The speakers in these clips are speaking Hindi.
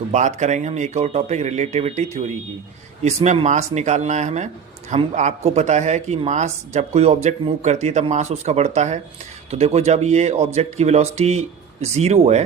तो बात करेंगे हम एक और टॉपिक रिलेटिविटी थ्योरी की। इसमें मास निकालना है हमें। हम आपको पता है कि मास जब कोई ऑब्जेक्ट मूव करती है तब मास उसका बढ़ता है। तो देखो जब ये ऑब्जेक्ट की वेलोसिटी ज़ीरो है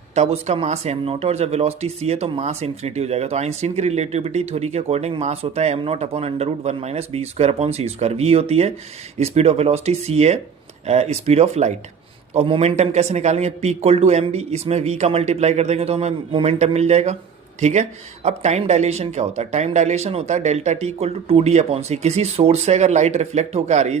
तब उसका मास एम नॉट है, और जब वेलोसिटी सी है तो मास इन्फिनिटी हो जाएगा। तो आइंस्टीन की रिलेटिविटी थ्योरी के अकॉर्डिंग मास होता है m not upon under root one minus b square upon c square. V होती है स्पीड ऑफ वेलोसिटी, सी है स्पीड ऑफ लाइट। और मोमेंटम कैसे निकालेंगे? P equal to m b, इसमें वी का मल्टीप्लाई कर देंगे तो हमें मोमेंटम मिल जाएगा। ठीक है। अब टाइम डायलेशन क्या होता है? टाइम डायलेशन होता है delta t equal to two d upon c. किसी सोर्स से अगर लाइट रिफ्लेक्ट होकर आ रही है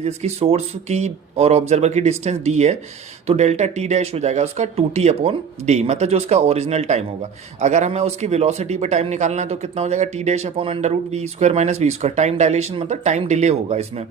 जिसकी सोर्स की और ऑब्जर्वर की डिस्टेंस डी है, तो डेल्टा टी डैश हो जाएगा उसका टू टी अपॉन डी, मतलब जो उसका ओरिजिनल टाइम होगा। अगर हमें उसकी वेलोसिटी पे टाइम निकालना है तो कितना हो जाएगा? T dash upon under root v square minus v square. Time dilation मतलब टाइम डिले होगा इसमें।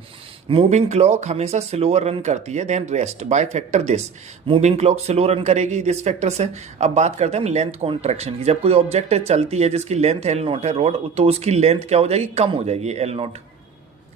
मूविंग क्लॉक हमेशा स्लोअर रन करती है than rest by factor this. Moving clock slow run करेगी दिस फैक्टर से। अब बात करते हैं हम लेंथ कॉन्ट्रैक्शन की। जब कोई ऑब्जेक्ट चलती है जिसकी लेंथ एल नॉट है रोड, तो उसकी लेंथ क्या हो जाएगी? कम हो जाएगी, एल नॉट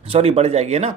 सॉरी बढ़ जाएगी है ना।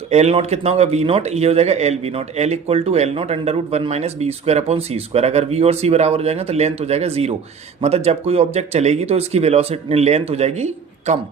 तो एल नॉट कितना होगा? वी नॉट, ये हो जाएगा l v not. L equal to l not under root one minus b square upon c square. अगर वी और सी बराबर हो जाएंगे तो लेंथ हो जाएगा जीरो। मतलब जब कोई ऑब्जेक्ट चलेगी तो इसकी वेलोसिटी लेंथ हो जाएगी कम।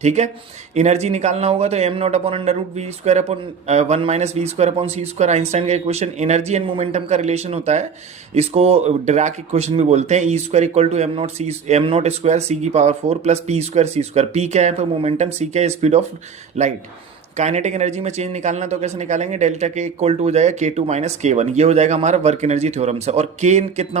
ठीक है। एनर्जी निकालना होगा तो m not upon under root v square upon one minus v square upon c square. Einstein का इक्वेशन एनर्जी एंड मोमेंटम का रिलेशन होता है, इसको डिराक इक्वेशन भी बोलते हैं। E square equal to m naught c, m naught square c की power four plus p square c square. P क्या है पर मोमेंटम, सी क्या है speed of light. Kinetic energy में चेंज निकालना तो कैसे निकालेंगे? डेल्टा के इक्वल टू हो जाएगा के टू माइनस के वन। ये हो जाएगा हमारा वर्क एनर्जी थ्योरम से। और के कितना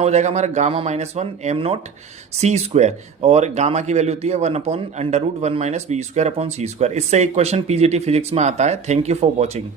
हो जाएगा हमारा? Gamma minus one m naught c square, और गामा की वैल्यू होती है one upon under root one minus b square upon c square. इससे एक क्वेश्चन पीजीटी फिजिक्स में आता है। Thank you for watching.